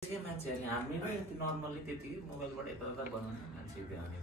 मान्छेहरूले हामी नर्मल्ली त्यति मोबाइलबाट यता बनाउने मान्छे भ्याउने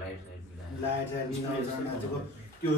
लाइट मान्छेको त्यो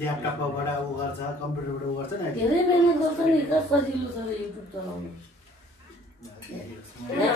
ल्यापटपबाट उ गर्छ कम्प्युटरबाट उ गर्छ नि धेरै मेहनत गर्छ नि सजिलो छ युट्युब चलाउनु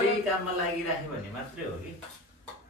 त्यही काममा लागिराख्यो भने मात्रै हो कि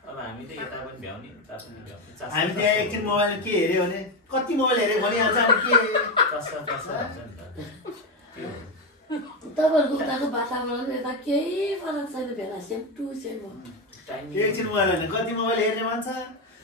अब हामी त यता पनि भ्याउने उता पनि भ्याउने हामी त्यहाँ एकछिन मोबाइल के हेऱ्यो भने कति मोबाइल हेऱ्यो भनिहाल्छ अनि के चस्सा हुन्छ नि त त्यो तपाईँहरूको उताको वातावरण यता केही फरक छैन भेला सेम टु सेम हो एकछिन मोबाइल हेर्ने कति मोबाइल हेर्ने भन्छ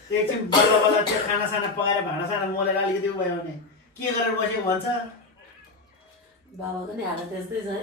एकछिन बल्ल बल्ल त्यो खानासाना पकाएर भाँडासाना मोलेर अलिकति उ भयो भने के गरेर बसेको भन्छ बाबाको नि हालत त्यस्तै छ है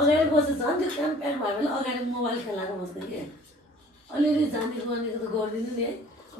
अगाडि बसेको छ नि त्यो काम प्याक भयो भने अगाडि मोबाइल खेलाएर बस्ने कि अलिअलि जानेको भनेको त गरिदिनु नि है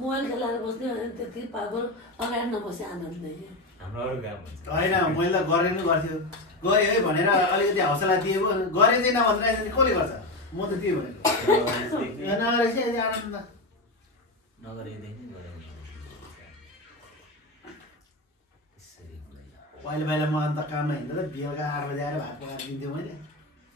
मोबाइल खेलाएर बस्ने भने त्यति पावर अगाडि नबसे आनन्द नै हाम्रो अरू काम हुन्छ होइन मैले त गरेर नि गर्थ्यो गऱ्यो है भनेर अलिकति हौसला दिएको गरेदैन भनेर कसले गर्छ म त त्यही भनेको आनन्द नगरेदेखि पहिला पहिला म अन्त काममा हिँड्दा त बेलुका 8 बजे आएर भात पकाएर दिन्थ्यो मैले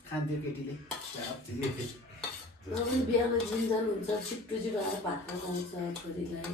खान्थ्यो केटीले बिहान जिम जानुहुन्छ छिट्टो छिटो आएर भात पकाउँछ छोरीलाई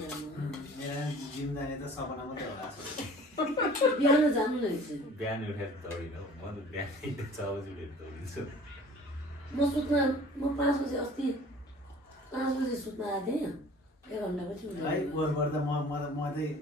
मेरा जिम जाने त सपना मात्रै होला बिहान जानु नै बिहान उठेर दौडिनु म त बिहान 6 बजी उठेर दौडिन्छु म 5 बजे अस्ति 5 बजे सुत्न आएको थिएँ 1 घन्टापछि है गोरबर त म चाहिँ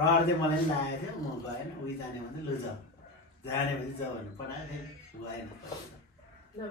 रहर चाहिँ मलाई पनि लागेको थियो म गएन उही जाने भने लु जाने भने जाऊ भनेर पठाएको थिएँ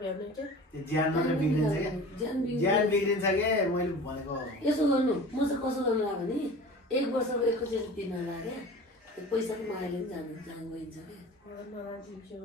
गएन त्यो ज्यान मात्रै बिग्रिन्छ क्या ज्यान बिग्रिन्छ क्या मैले भनेको यसो गर्नु म चाहिँ कसो गर्नु लाग्यो भने 1 वर्षको एकैचोटि दिन लाग्यो त्यो पैसाको मागले पनि जानु गइन्छ क्या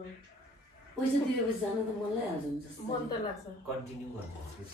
पैसा दिएपछि जानु त मन लागिहाल्छ मन त लाग्छ कन्टिन्यू गर्नुपर्छ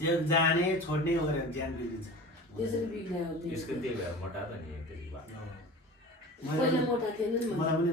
त्यो जाने छोड्ने गरेर ज्यान बिग्रिन्छ त्यसरी बिग्रियो यसको त्यही भएर मोटा त नि पहिला मोटा थिएन नि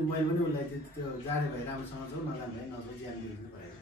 मैले पनि उसलाई त्यो जाने भए राम्रोसँग जाउँ नजाने भए नजाउँ ज्यान बिग्रिनु पऱ्यो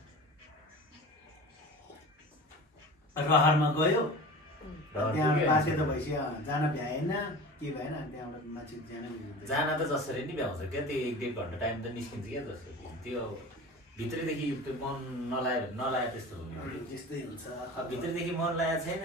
रहरमा गयो त्यहाँबाट बाँचे त भइसक्यो जान भ्याएन के भएन त्यहाँबाट मान्छे ज्यानै बिग्रिन्छ जान त जसरी नि भ्याउँछ क्या त्यो 1-1 घन्टा टाइम त निस्किन्छ क्या जसरी त्यो भित्रैदेखि त्यो मन नलाए त्यस्तो हुने त्यस्तै हुन्छ भित्रैदेखि मन लागेको छैन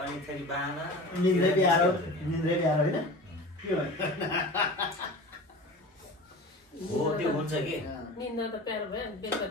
अनि फेरि बाहना निन्द्रै बिहार होइन हो त्यो हुन्छ कि निन्दा त प्यारो भयो बेलुका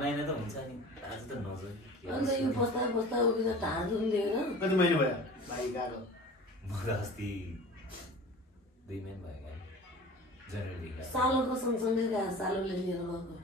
महिना त हुन्छ नि आज त नजाऊ अन्त यो बस्दा बस्दा उभिँदा ढाड दुख्दैन कति महिना भयो भाइ गएको म त अस्ति 2 महिना भयो जनवरी सालोको सँगसँगै गएको सालोले लिएर गएको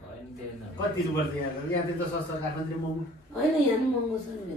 कति रुपियाँ यहाँ त सस्तो काठमाडौँ महँगो होइन यहाँ नि महँगो छ नि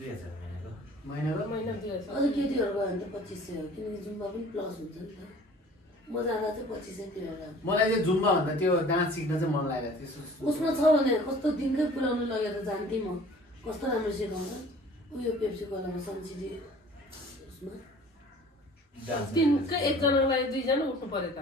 2000 महिनाको अझ केटीहरू गयो भने त 2500 हो किनकि जुम्बा पनि प्लस हुन्छ नि त म जाँदा चाहिँ 2500 तिरेर मलाई चाहिँ जुम्बा भन्दा त्यो डान्स सिक्न चाहिँ मन लागेको थियो उसमा छ भने कस्तो दिनकै पुऱ्याउनु लगेर जान्थेँ म कस्तो राम्रो सिकाउँछ उयो पेप्सी कोलामा सन्सिटी उसमा दिनकै एकजनाको लागि 2 जना उठ्नु पर्यो त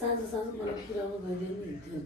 साँझ मलाई पुऱ्याउनु गइदियो नि हुन्थ्यो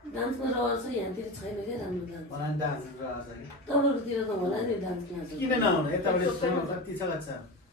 डान्समा रहर छ यहाँतिर छैन क्या राम्रो डान्स मलाई डान्स रहर छ कि तपाईँहरूकोतिर त होला नि डान्स क्लास किन नहुनु यताबाट कति छ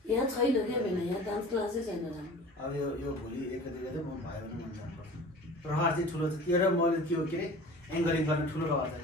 यहाँ छैन क्या भेना यहाँ डान्स क्लासै छैन राम्रो अब यो भोलि एकैदिन म भयो भने मन जानुपर्छ रहर चाहिँ ठुलो छ त्यो र मैले त्यो के अरे एङ्करिङ गर्न ठुलो रहर छ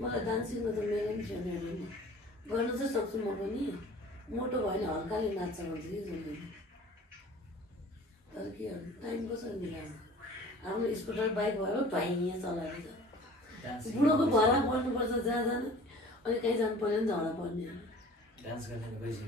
मलाई डान्स सिक्न त मेरो पनि छैन गर्न चाहिँ सक्छु म पनि मोटो भयो भने हल्काले नाच्छ भन्छ कि जसले तर के गर्नु टाइम कसरी मिलाउनु आफ्नो स्कुटर बाइक भयो भाइ यहाँ चलाएर बुढोको भरा पर्नुपर्छ जहाँ जानु अनि कहीँ जानु पर्यो भने झगडा पर्ने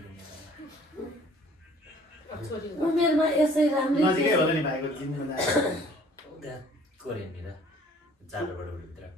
उमेरमा यसै राम्रै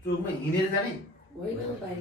चोकमा हिँडेर जाने होइन बाइक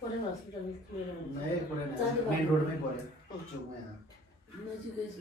कोरियन हस्पिटल मेन रोडमै पऱ्यो चोकमा नजिकै छ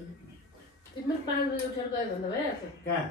तिमी 5 बजे उठेर गयो भन्दा भइहाल्छ कहाँ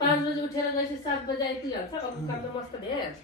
5 बजे उठेर गएपछि 7 बजे आइपुगिहाल्छ अब काम त मस्त भइहाल्छ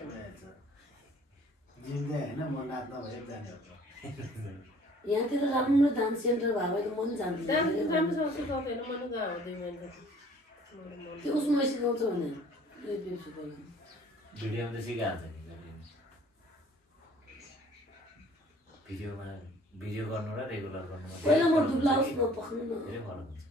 जिम चाहिँ होइन म नाच्न भएर जाने यहाँतिर राम्रो डान्स सेन्टर भएको भए त म पनि जान्छु राम्रोसँग सिकाउँदैन मन गयो 2 महिना त्यो उसमा सिकाउँछ भने भिडियोमा त सिकाइहाल्छ नि भिडियो गर्नु र रेगुलर गर्नु पहिला म दुब्ला उसमा पक्नु न धेरै फरक हुन्छ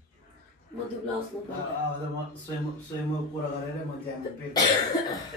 म त्यो ब्लाउजमा अब त म स्वयं कुरा गरेर म त्यहाँ पेट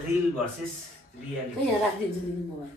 रिल भर्सेस खै रियालिटी यहाँ राखिदिन्छु दिदी मोबाइल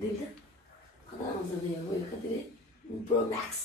दिन्छ कता आउँछ नि अब यो कति रे प्रो म्याक्स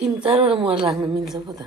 3-4वटा मोबाइल राख्न मिल्छ पो त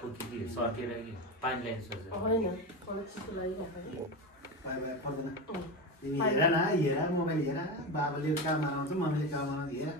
खोकी सर्केर कि पानी ल्याइन सोच्छ होइन मलाई चिसो लागिरहेको पर्दैन तिमी हेर न हेर मोबाइल हेर बाबाले काम आउँछ मम्मीले काम आउँछ हेर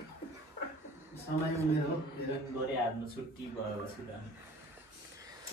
समय उमेर हो हेर गरे हाल्नु छुट्टी भएपछि त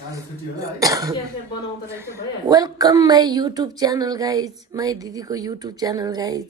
आज छुट्टी हो है क्याफे बनाउँदो रहेछ भइहाल्यो welcome my YouTube channel guys my दिदीको युट्युब च्यानल गाइज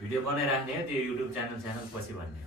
भिडियो बनाइराख्ने हो त्यो युट्युब च्यानल पछि भन्ने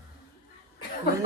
हो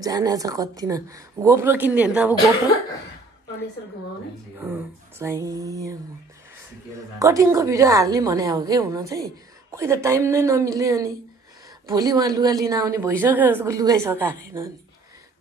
जाने छ कति न गोप्रो किन्ने भने त अब गोप्रो अनेसर घुमाउने कटिङको भिडियो हाल्ने भने हो कि हुन चाहिँ कोही त टाइम नै नमिल्ने अनि भोलि उहाँ लुगा लिन आउने भइसक्यो जस्तो लुगाइसकेको छैन अनि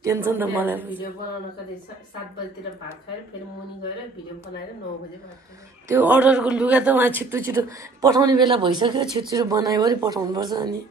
टेन्सन त मलाई भिडियो बनाउन कतै 7 बजीतिर भात खाएर फेरि मुनि गएर भिडियो बनाएर 9 बजे भात त्यो अर्डरको लुगा त उहाँ छिटो छिटो पठाउने बेला भइसक्यो छिटो छिटो बनायो भने पठाउनुपर्छ अनि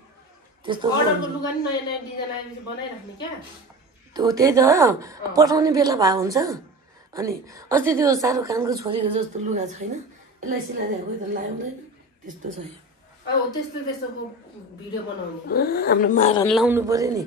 त्यस्तो अर्डरको लुगा नि नयाँ नयाँ डिजाइन आएपछि बनाइराख्ने क्या त्यो त्यही त पठाउने बेला भए हुन्छ अनि अस्ति त्यो शाहरुख खानको छोरीको जस्तो लुगा छैन यसलाई सिलाइदिएको कोही त लगाउँदैन त्यस्तो छ अब त्यस्तोको भिडियो बनाउने हाम्रो मारन लाउनु पर्यो नि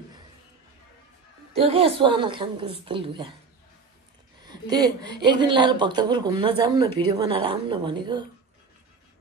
त्यो क्या सुहाना खानको जस्तो लुगा त्यो एक दिन लाएर भक्तपुर घुम्न जाऊँ न भिडियो बनाएर आऊँ न भनेको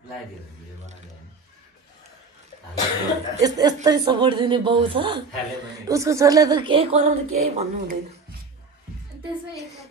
लगाइदियो भिडियो बनाएर यस्तै सपोर्ट दिने बाउ छ उसको छोरीलाई त केही कराउँदा केही भन्नु हुँदैन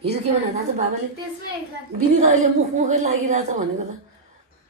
हिजो के भन्नु थाहा छ बाबाले बिनित अहिले मुखमुखै लागिरहेछ भनेको त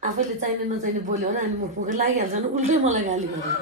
आफैले चाहिने नचाहिने बोल्यो र अनि मुखमुखै लागिहाल्छ नि उल्टै मलाई गाली गर्यो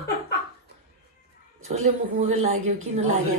छोरीले मुखमुखै लाग्यो किन लाग्यो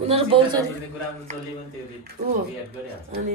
उनीहरू बाउ छोरी अनि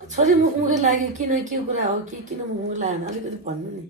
छोरी मुखमुखै लाग्यो किन के कुरा हो कि किन मुखमुखै लाग्यो अलिकति भन्नु नि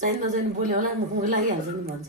चाहिने नचाहिने बोल्यो होला मुखमुखै लागिहाल्छ नि भन्छ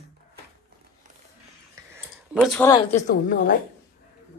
बरु छोराहरू त्यस्तो हुन्न होला है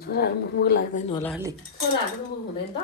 छोराहरू मुखमुखै लाग्दैन होला अलिक छोराहरू मुख हुँदैन त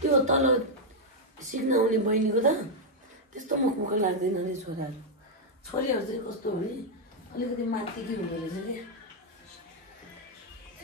त्यो तल सिक्न आउने बहिनीको त त्यस्तो मुखमुखै लाग्दैन अरे छोराहरू छोरीहरू चाहिँ कस्तो हो नि अलिकति माथि के हुँदो रहेछ कि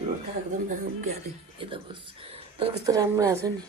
रोटा एकदम राम्रो ग्यारे यता बस तर कस्तो राम्रो आएको छ नि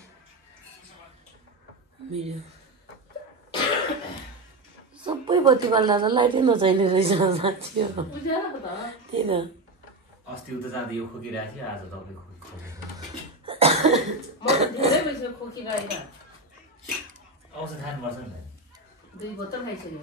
भिडियो सबै बत्ती बाल्दा त लाइटै नचाहिने रहेछ साँच्ची हो त्यही त अस्ति उता जाँदा यो खोकिरहेको थियो आज तपाईँ खोकेको म त धेरै भइसक्यो खोकिरहेर औषध खानुपर्छ नि 2 बोतल खाइसक्यो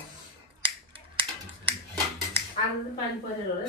आज त पानी परेर होला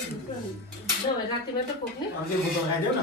नभए राति मात्र खोक्ने अर्कै बोतल खाइदेऊ न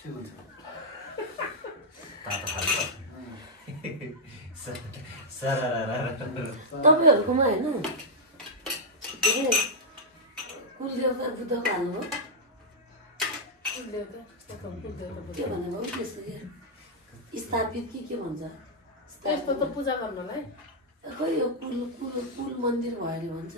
ठिक हुन्छ तातो खाल्छ तपाईँहरूकोमा होइन कुलदेवता बुद्धको हाल्नुभयो के भन्नुभयो त्यस्तो क्या स्थापित के भन्छ त्यस्तो त पूजा गर्नलाई खै यो कुल मन्दिर भयो अरे भन्छ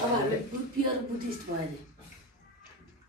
अब हामी प्योर बुद्धिस्ट भयो अरे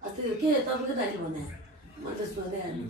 अस्ति के तपाईँको दाइले भने मैले त सोधिहाल्नु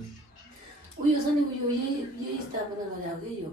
उयो छ नि उयो यही स्थापना गरे अब यो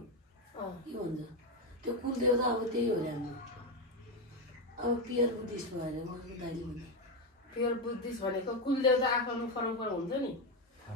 के भन्छ त्यो कुलदेवता अब त्यही हो अरे हाम्रो अब प्योर बुद्धिस्ट भयो अरे उहाँको दाइले भने प्योर बुद्धिस्ट भनेको कुलदेवता आफ्नो फरक फरक हुन्छ नि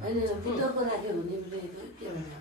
होइन बुद्धको राख्यो भने के भन्नु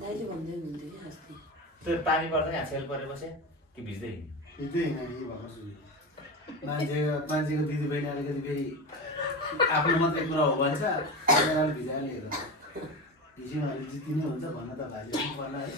दाइले भन्दै हुनुहुन्थ्यो क्या अस्ति त्यो पानी पर्दैन यहाँ सेल परेपछि कि भिज्दै मान्छेको दिदीबहिनी अलिकति फेरि आफ्नो मात्रै कुरा हो भन्छ अलिक भिजाइहालेर भिज्यो भने जितिनै हुन्छ भन्न त भाइले पनि पर्ला है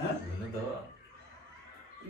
हुनु त हो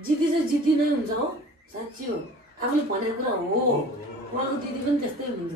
जिती चाहिँ जिती नै हुन्छ हो साँच्ची हो आफूले भनेको कुरा हो उहाँको दिदी पनि त्यस्तै हुन्छ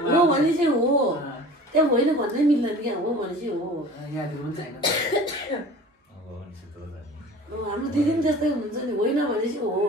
हो भने चाहिँ हो त्यहाँ होइन भन्नै मिल्दैन क्या हो भने चाहिँ हो यहाँतिर पनि छैन हाम्रो दिदी पनि त्यस्तै हुनुहुन्छ नि होइन भने चाहिँ हो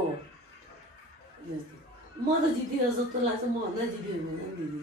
म त जितियो जस्तो लाग्छ म भन्दा जितियो हुन्छ नि दिदी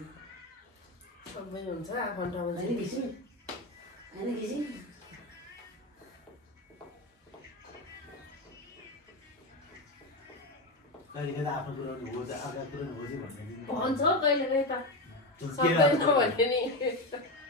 सबै हुन्छ आफन्त हुन्छ होइन घिसिङ होइन घिसिङ कहिले त आफ्नो कुरा पनि हो अर्का कुरा पनि हो चाहिँ भन्छ कहिले कहीँ त के सक्दैन भने नि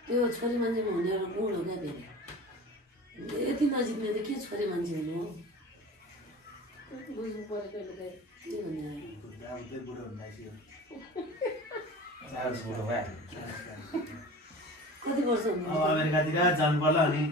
त्यो छोरी मान्छेको हुने एउटा गुण हो क्या फेरि यति नजिकमा त के छोरी मान्छे हुनु हो बुझ्नु पऱ्यो कहिले कहीँ के भन्ने चाहिँ बुढो हुँदैछ बुढो भइहाल्यो कति वर्ष हुनु अब अमेरिकातिर जानु पर्ला अनि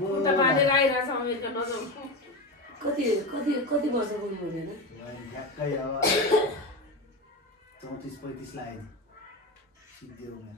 उता बाँधेर आइरहेछ अमेरिका नजाउँ कति कति कति वर्ष पुग्नु पऱ्यो होइन ठ्याक्कै अब 34-35 लाग्यो सिद्धि उमेर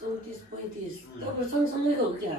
34-35 तपाईँ सँगसँगै हो क्या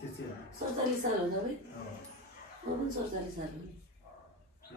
त्यस्तै हो 47 साल हो तपाईँ अब म पनि 47 साल हो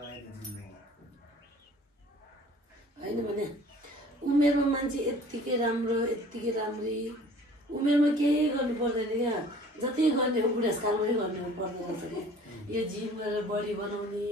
रहेको जिन्दगी होइन भने उमेरमा मान्छे यत्तिकै राम्रो यत्तिकै राम्री उमेरमा केही गर्नु पर्दैन क्या जति गर्ने हो बुढेसकालमै गर्ने पर्दो रहेछ क्या यो जिम गरेर बडी बनाउने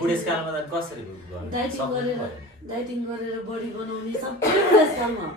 बुढेसकालमा त कसरी डाइटिङ गरेर बडी बनाउने सबै बुढेसकालमा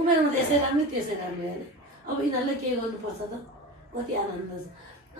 उमेरमा त यसै राम्रो त्यसै राम्रो होइन अब यिनीहरूलाई के गर्नुपर्छ त कति आनन्द छ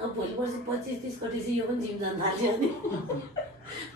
अब भोलि पर्सि 25-30 कटेपछि यो पनि जिम जानु थाल्यो अनि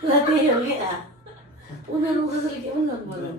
ल त्यही हो क्या उमेरमा कसैले के पनि गर्नु पर्दैन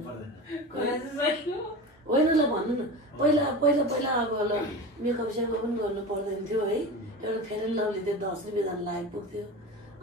होइन ल भन्नु न पहिला पहिला पहिला अब ल मेकअप सेकअप पनि गर्नु पर्दैन थियो है एउटा फेयर एन्ड लभली त्यो 10 रुपियाँ जानु लागेको पुग्थ्यो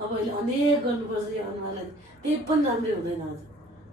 अब अहिले अनेक गर्नुपर्छ यो अनुहारलाई त्यही पनि राम्रै हुँदैन आज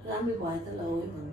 राम्रै भयो त ल हो भन्नु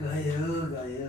गयो गयो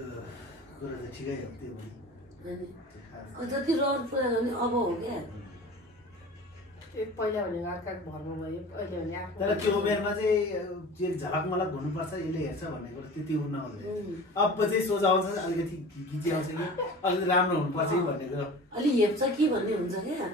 कुरा त ठिकै हो त्यो अनि जति रहर पुरा गर्ने अब हो क्या पहिला भनेको अर्काको भरमा भयो अहिले भने आफ्नो तर त्यो उमेरमा चाहिँ जे झलक मलक हुनुपर्छ यसले हेर्छ भन्ने कुरा त्यति हुन्न हुँदैन अब चाहिँ सोच आउँछ अलिकति खिची आउँछ कि अलिकति राम्रो हुनुपर्छ कि भन्ने कुरा अलि हेप्छ कि भन्ने हुन्छ क्या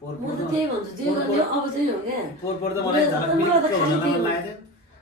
म त त्यही भन्छु जे गर्ने अब चाहिँ हो क्या पोर त मलाई झलक मिल्छ हुन लाग्यो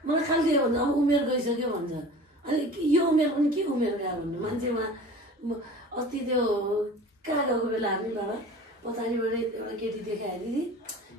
मलाई खालि भन्छ अब उमेर गइसक्यो भन्छ अनि यो उमेर पनि के उमेर गयो भन्नु मान्छेमा अस्ति त्यो कहाँ गएको बेला हामी बाबा पछाडिबाट एउटा केटी देखायो दिदी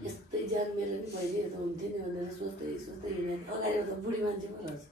यस्तै ज्यान मेरो नि भइदियो त हुन्थ्यो नि भनेर सोच्दै सोच्दै हिँडेँ अगाडि त बुढी मान्छे पो रहेछ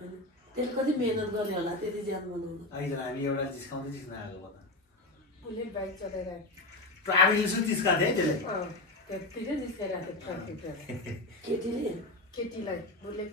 होइन त्यसले कति मिहिनेत गर्ने होला त्यति ज्यान बनाउनु अहिले हामी एउटा जिस्काउँदै जिस्न आएको त बुलेट बाइक चलाइरहेको प्राइभेट स्कुल जिस्काएको थिएँ त्यसले त्यतिकै जिस्काइरहेको थियो ट्राफिकमा केटीले केटीलाई बुलेट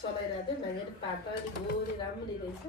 चलाइरहेको थियो मान्छेले पाटा गोरी राम्ररी रहेछ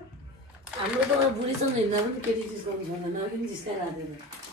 हाम्रो त बुढीसँग हिँड्दा पनि केटी जिस्काउनु छैन नभए पनि जिस्काइरहेको थियो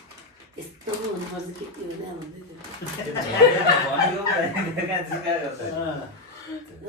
यस्तो पो हुनुपर्छ केटी भने भन्दै थियो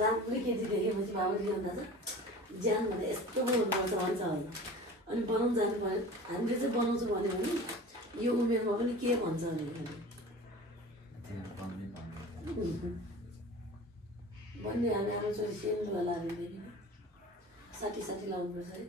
राम्रै केटी देखेपछि बाबा के भन्दा छ ज्यान भने यस्तो पो हुनुपर्छ भन्छ होला अनि बनाउनु जानु पऱ्यो हामीले चाहिँ बनाउँछु भन्यो भने यो उमेरमा पनि के भन्छ अरे भन्ने हामी आमा छोरी सेम लुगा लागिँदैन साठी लाउनुपर्छ है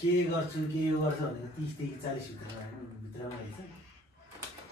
के गर्छु के यो गर्छु भनेर 30 देखि 40 भित्रमा रहेछ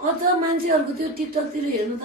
अझ मान्छेहरूको त्यो टिकटकतिर हेर्नु त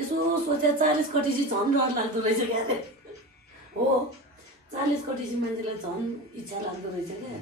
यसो सोचे 40 कटेपछि झन् डर लाग्दो रहेछ क्या अरे हो 40 कटेपछि मान्छेलाई झन् इच्छा लाग्दो रहेछ क्या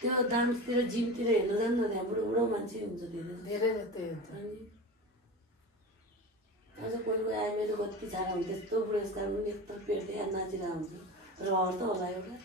त्यो डान्सतिर जिमतिर हेर्न जानु न त्यहाँ बुढो मान्छे हुन्छ धेरै जस्तै हुन्छ अनि अझ कोही कोही आयो मेरो कति छाडा हुन्छ त्यस्तो बुढेसकाल पनि यस्तो पेट नाचिरहेको हुन्छ रहर त होला एउटा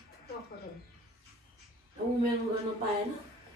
उमेरमा गर्न पाएन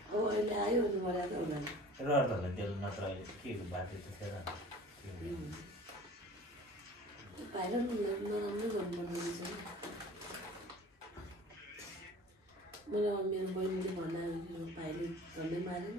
अब अहिले आयो भने मर्यादा हुँदैन रहरहरूलाई त्यो नत्र के बाध्य त थिएन भाइरल नराम्रो गर्नुपर्ने रहेछ मैले मेरो बहिनीले भन्यो भाइले झन्डै मारेन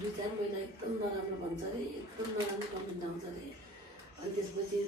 2-4 महिना एकदम नराम्रो भन्छ अरे एकदम नराम्रो कमेन्ट आउँछ अरे अनि त्यसपछि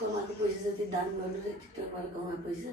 कमाएको पैसा चाहिँ दान गर्नु रे टिकटकबाट कमाएको पैसा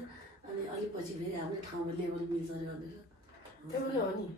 अनि अलिक पछि फेरि हाम्रो ठाउँमा लेभल मिल्छ अरे भनेर त्यो पनि हो नि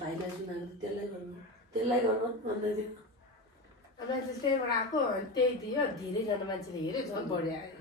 भाइलाई सुनाएको त्यसलाई गर्नु भन्दै थियो अब त्यस्तैबाट आएको त्यही दियो धेरैजना मान्छेले हेऱ्यो झन् बढी आयो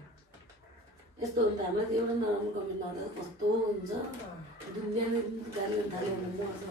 यस्तो हुन्छ हामीलाई त एउटा नराम्रो कमेन्ट आउँदा कस्तो हुन्छ दुनियाँले गाली गर्न थाल्यो भने मर्छ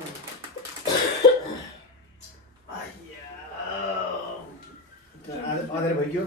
अगाडि भइगयो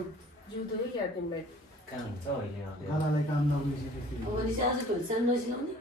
जुधै क्याटिङ बाइक कहाँ हुन्छ अहिले गलालाई काम नगरेपछि अब भने चाहिँ आज ढोल सानो नसिलाउने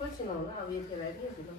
पछि नहोला अब यति बेला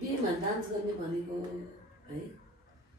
बिहेमा डान्स गर्ने भनेको है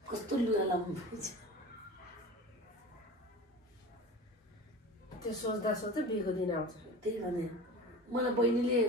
कस्तो लुगा लाउनु पर्छ त्यो सोच्दा सोच्दै बिहेको दिन आउँछ त्यही भने मलाई बहिनीले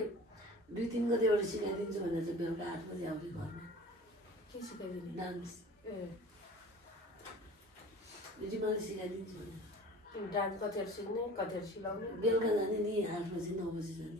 2-3 गतिबाट सिकाइदिन्छु भनेर चाहिँ बेलुका 8 बजी आउँदै घरमा के सिकाइदिने डान्स ए रिमाले सिकाइदिन्छु भने डान्स कतिहरू सिक्ने कतिहरू सिलाउने बेलुका जाने नि 8 बजी 9 बजी जाने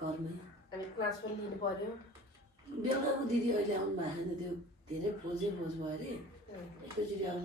घरमै अनि क्लास पनि लिनु पर्यो बेलुकाको दिदी अहिले आउनु भएको छैन त्यो धेरै खोज भयो अरे एकैचोटि अब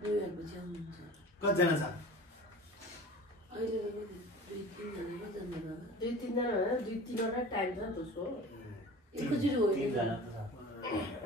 न्यु इयरपछि आउनुहुन्छ कतिजना छ अहिले त 2-3 जना जानु बाबा 2-3 जना होइन 2-3वटा टाइम छ नि त उसको एकैचोटि होइन तिनजना त छ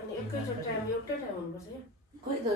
अनि एकैचोटि टाइम एउटै टाइम हुनुपर्छ क्या खोइ त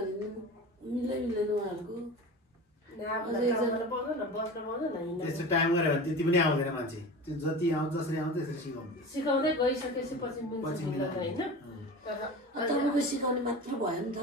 मिल्दैन उहाँहरूको कामबाट पाउँदैन बस्न पाउँदैन हिँड्न त्यस्तो टाइम गऱ्यो भने त्यति पनि आउँदैन मान्छे त्यो जति आउँछ जसरी आउँछ त्यसरी सिकाउँछ सिकाउँदै गइसकेपछि पछि मिल्छ पछि मिल्दैन मिल्दैन। होइन तर तपाईँको सिकाउने मात्र भयो नि त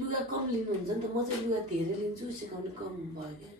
लुगा कम लिनुहुन्छ नि त म चाहिँ लुगा धेरै लिन्छु सिकाउने कम भयो क्या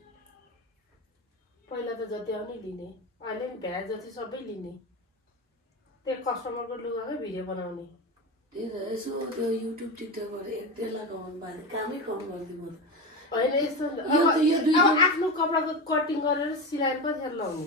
पहिला त जति आउने लिने अहिले पनि भ्याए जति सबै लिने त्यो कस्टमरको लुगाकै भिडियो बनाउने त्यही त यसो त्यो युट्युब टिकटकबाट 1-1.5 लाख कमाउनु बारे कामै कम गरिदिउँ म त होइन यस्तो अब आफ्नो कपडाको कटिङ गरेर सिलाएर कतिखेर लाउने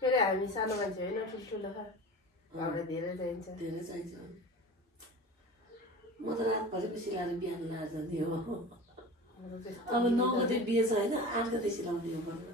फेरि हामी सानो मान्छे होइन ठुल्ठुलो कपडा धेरै चाहिन्छ धेरै चाहिन्छ म त रातभरि पो सिलाएर बिहान लाएर जाने हो अब 9 गते बिहे छ होइन 8 गते सिलाउने हो भनेर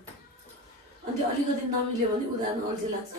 अनि त्यो अलिकति नमिल्यो भने उदाहरण अल्छी लाग्छ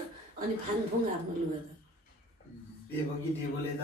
अनि फाङफुङ आफ्नो लुगा त बेबो कि डेबोले त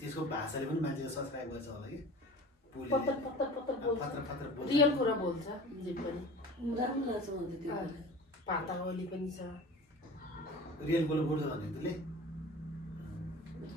त्यसको भाषाले पनि मान्छेले सब्सक्राइब गर्छ होला कि पत्तर पत्तर पत्तर बोल्छ फत्र फत्र बोल्छ रियल कुरा बोल्छ जे पनि राम्रो लाग्छ मलाई त्यो पाता ओली पनि छ रियल बोल्नु बोल्छ भने त्यसले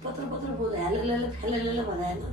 पत्र पत्र बोल्छ हेलेले फेलेले भन्दैन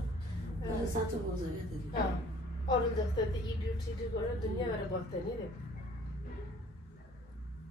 तर साँचो बोल्छ क्या त्यो अरू जस्तो त्यो इडिट सिडिट गरेर दुनियाँबाट बस्दैन नि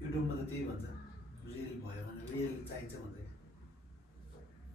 युट्युबमा त त्यही भन्छ रियल भयो भने रियल चाहिन्छ भन्छ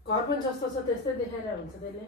घर पनि जस्तो छ त्यस्तै देखाएर हुन्छ त्यसले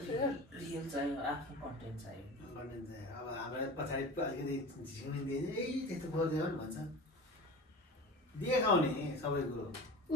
रियल चाहियो आफ्नो कन्टेन्ट चाहियो कन्टेन्ट चाहिँ अब हामीलाई पछाडि अलिकति झिक्ने दिए त्यस्तो बोल्दैन भने भन्छ देखाउने सबै कुरो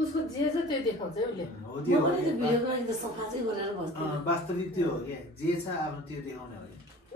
उसको जे छ त्यो देखाउँछ उसले हो त्यो म पनि त्यो भिडियोको लागि त सफा चाहिँ गरेर बस्थेँ वास्तविक त्यो हो क्या जे छ आफ्नो त्यो देखाउने हो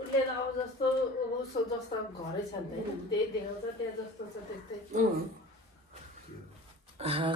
उसले अब जस्तो उसो जस्तो घरै छ नि त होइन त्यही देखाउँछ त्यहाँ जस्तो छ त्यस्तै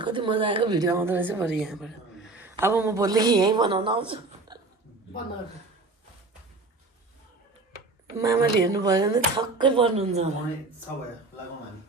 कति मजा आएको भिडियो आउँदो रहेछ बरु यहाँबाट अब म भोलिदेखि यहीँ बनाउन आउँछु बनाएको मामाले हेर्नुभयो भने छक्कै पर्नुहुन्छ होला छ भयो लगाउँ हामी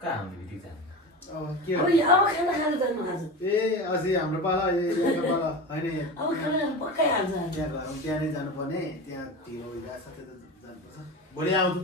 कहाँ हामीले भिडियो जानु अब के अब हो अब खाना खाएर जानु आज ए अझै हाम्रो पाला यहाँको पाला होइन अब खाना खाएर पक्कै हाल्छ त्यहाँ गएर बिहानै जानुपर्ने त्यहाँ ढिलो भइरहेको छ त्यता जानुपर्छ भोलि आउँछु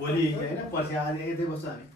भोलि होइन पर्सि आएर यतै बस्छु हामी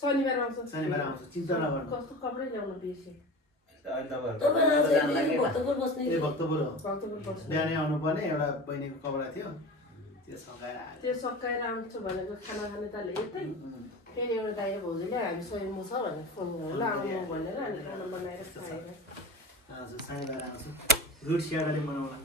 शनिबार आउँछ शनिबार आउँछु चिन्ता नगर्नु कस्तो कपडै ल्याउनु बिर्से अहिले तपाईँ आज जानु लाग्यो भक्तपुर बस्ने ए भक्तपुर हो भक्तपुर बस्नु बिहानै आउनुपर्ने एउटा बहिनीको कपडा थियो त्यो सकाएर आयो त्यो सकाएर आउँछु भनेको खाना खाने त यतै फेरि एउटा दाइ भाउजूले हामी स्वयम्भू छ भनेर फोन गरेर आउनु भनेर अनि खाना बनाएर खाएर आउँछु शनिबार आउँछु रुट स्याडले बनाउला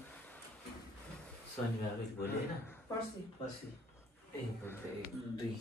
शनिबारको भोलि होइन पर्सि पर्सि ए भोलि 2